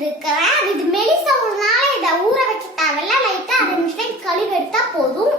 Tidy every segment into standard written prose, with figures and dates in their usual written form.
எடுத்துருக்கிறேன். இது மெலிசவுனால இதை ஊற வைக்க தேவையில்ல. லைட்டா 2 நிமிஷம் கழுவி எடுத்தா போதும்.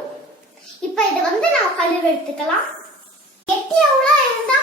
இப்போ இதை நான் கழுவி எடுத்துக்கலாம். கெட்டியாவுலா இருந்தா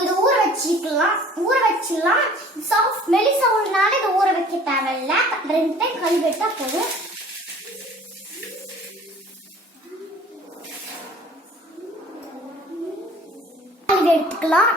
இதை ஊற வச்சிடலாம். மெலிசவுனால இதை ஊற வைக்க தேவையில்ல. 2 டைம் கழுவி எடுத்தா போதும். கழுவி எடுத்துக்கலாம்.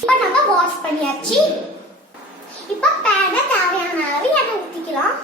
இப்போ நம்ம வாஷ் பண்ணியாச்சு. இப்போ பேனை தேவையான அளவு எண்ணெய் ஊற்றிக்கலாம்.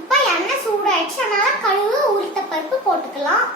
இப்போ எண்ணெய் சூடாயிடுச்சு. அதனால கடுகு உளுத்த பருப்பு போட்டுக்கலாம்.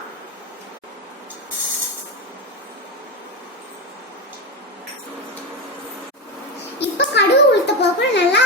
இப்போ கடுகு உளுத்த பருப்பு நல்லா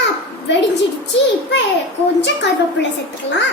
வெடிஞ்சிடுச்சு. இப்போ கொஞ்சம் கருவேப்பிலை சேர்த்துக்கலாம்.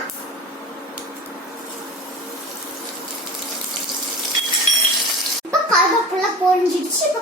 இப்போ கருவேப்பிலை பொரிஞ்சிடுச்சு. இப்போ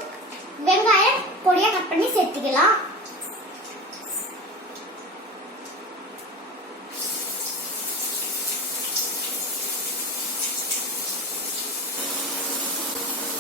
வெங்காயம் பொடியா கட் பண்ணி சேர்த்துக்கலாம்.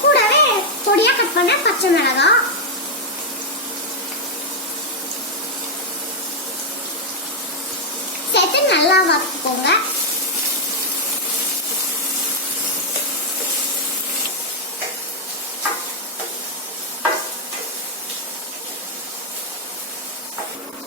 கூடவே பொடியா கட் பண்ண பச்சை மிளகாய், சேர்த்து நல்லா வதக்கிக்கோங்க.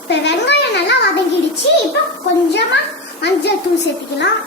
இப்ப வெங்காயம் நல்லா வதங்கிடுச்சு. இப்ப கொஞ்சமா மஞ்சள் தூள் சேர்த்துக்கலாம்.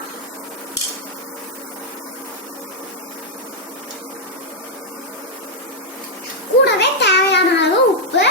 கூடவே தேவையான அளவு உப்பு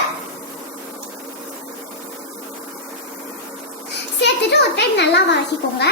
சேர்த்துட்டு ஒரு டைம் நல்லா வதக்கிக்கோங்க.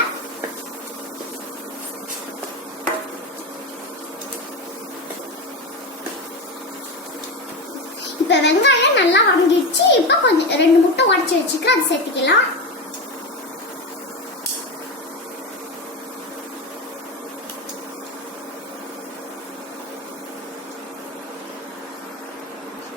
இப்ப வெங்காயம் நல்லா வதங்கிடுச்சு. இப்ப கொஞ்சம் 2 முட்டை உடைச்சு வச்சுக்க அது சேர்த்துக்கலாம்.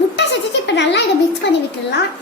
முட்டை சேர்த்துட்டு இப்ப நல்லா இதை மிக்ஸ் பண்ணி விட்டுடலாம்.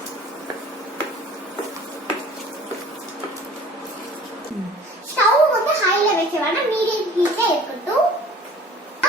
ஸ்டவ் ஹைல வைக்க வேணாம், மீடியம் ஹீட்ல இருக்கட்டும்.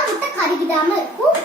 முட்டை கருகிடாம இருக்கும்.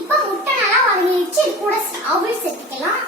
இப்ப முட்டை நல்லா வதங்கிடுச்சு. இது கூட அவல் சேர்த்துக்கலாம்.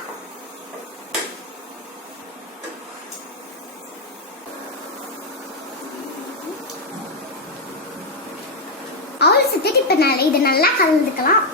அவல் சேர்த்துட்டு இப்ப இதை நல்லா கலந்துக்கலாம்.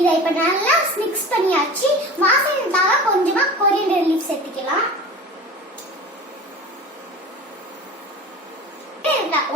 இதை இப்ப நல்லா மிக்ஸ் பண்ணியாச்சு. வாசனைக்காக கொஞ்சமா கொரியண்டர் லீஃப் சேர்த்துக்கலாம்.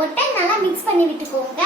ஒரு டைம் நல்லா மிக்ஸ் பண்ணி விட்டுக்கோங்க.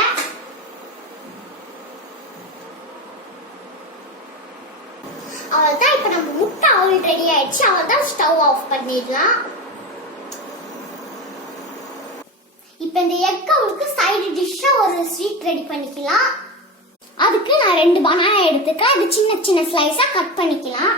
அவ்வளவுதான். இப்ப நம்ம முட்டை அவல் ரெடி ஆயிடுச்சு. அவ்வளவுதான், ஸ்டவ் ஆஃப் பண்ணிடலாம். இப்ப இந்த எக் அவலுக்கு சைடு டிஷ்ஷா ஒரு ஸ்வீட் ரெடி பண்ணிக்கலாம். அதுக்கு நான் 2 பனானா எடுத்துக்கிறேன். இது சின்ன சின்ன ஸ்லைஸா கட் பண்ணிக்கலாம்.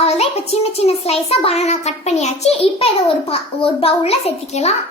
அவ்வளவுதான். இப்ப சின்ன சின்ன ஸ்லைஸா பனானா கட் பண்ணியாச்சு. இப்ப இதை ஒரு பவுல்ல சேர்த்துக்கலாம்.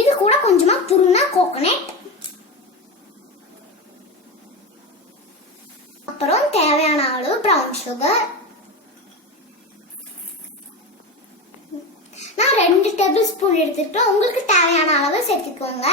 இது கூட கொஞ்சமா துருனா கோகனட், அப்புறம் தேவையான அளவு பிரவுன் சுகர். நான் 2 டேபிள் ஸ்பூன் எடுத்துக்கிட்டோம். உங்களுக்கு தேவையான அளவு சேர்த்துக்கோங்க.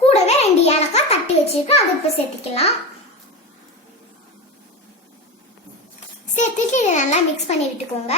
கூடவே 2 ஏலக்காய் தட்டி வச்சிருக்கோம். அதை இப்ப சேர்த்துக்கலாம். சேர்த்துட்டு இதை நல்லா மிக்ஸ் பண்ணி விட்டுக்கோங்க.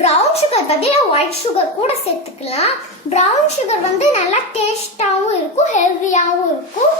பிரவுன் சுகர் பதிலா ஒயிட் சுகர் கூட சேர்த்துக்கலாம். பிரவுன் சுகர் நல்லா டேஸ்டாவும் இருக்கும், ஹெல்தியாவும் இருக்கும்.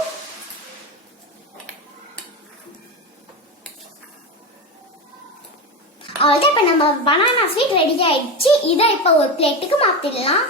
அவ்வளவுதான். இப்ப நம்ம பனானா ஸ்வீட் ரெடி ஆயிடுச்சு. இதை இப்ப ஒரு பிளேட்டுக்கு மாத்திடலாம்.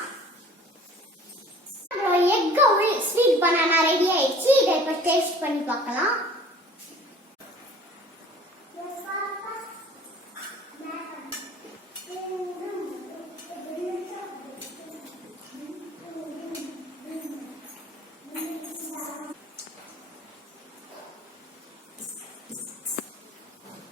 எக் ஸ்வீட் பனானா ரெடி ஆயிடுச்சு. இதை இப்ப டேஸ்ட் பண்ணி பார்க்கலாம்.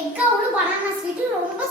எக் அவுலும் பனானா ஸ்வீட்டும் ரொம்ப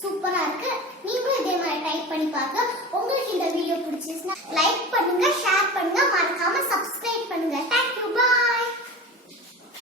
சூப்பரா இருக்கு. நீங்களும் இதே மாதிரி ட்ரை பண்ணி பாருங்க. உங்களுக்கு இந்த வீடியோ பிடிச்சிருந்தா லைக் பண்ணுங்க, ஷேர் பண்ணுங்க, மறக்காம சப்ஸ்கிரைப் பண்ணுங்க. Thank you. Bye.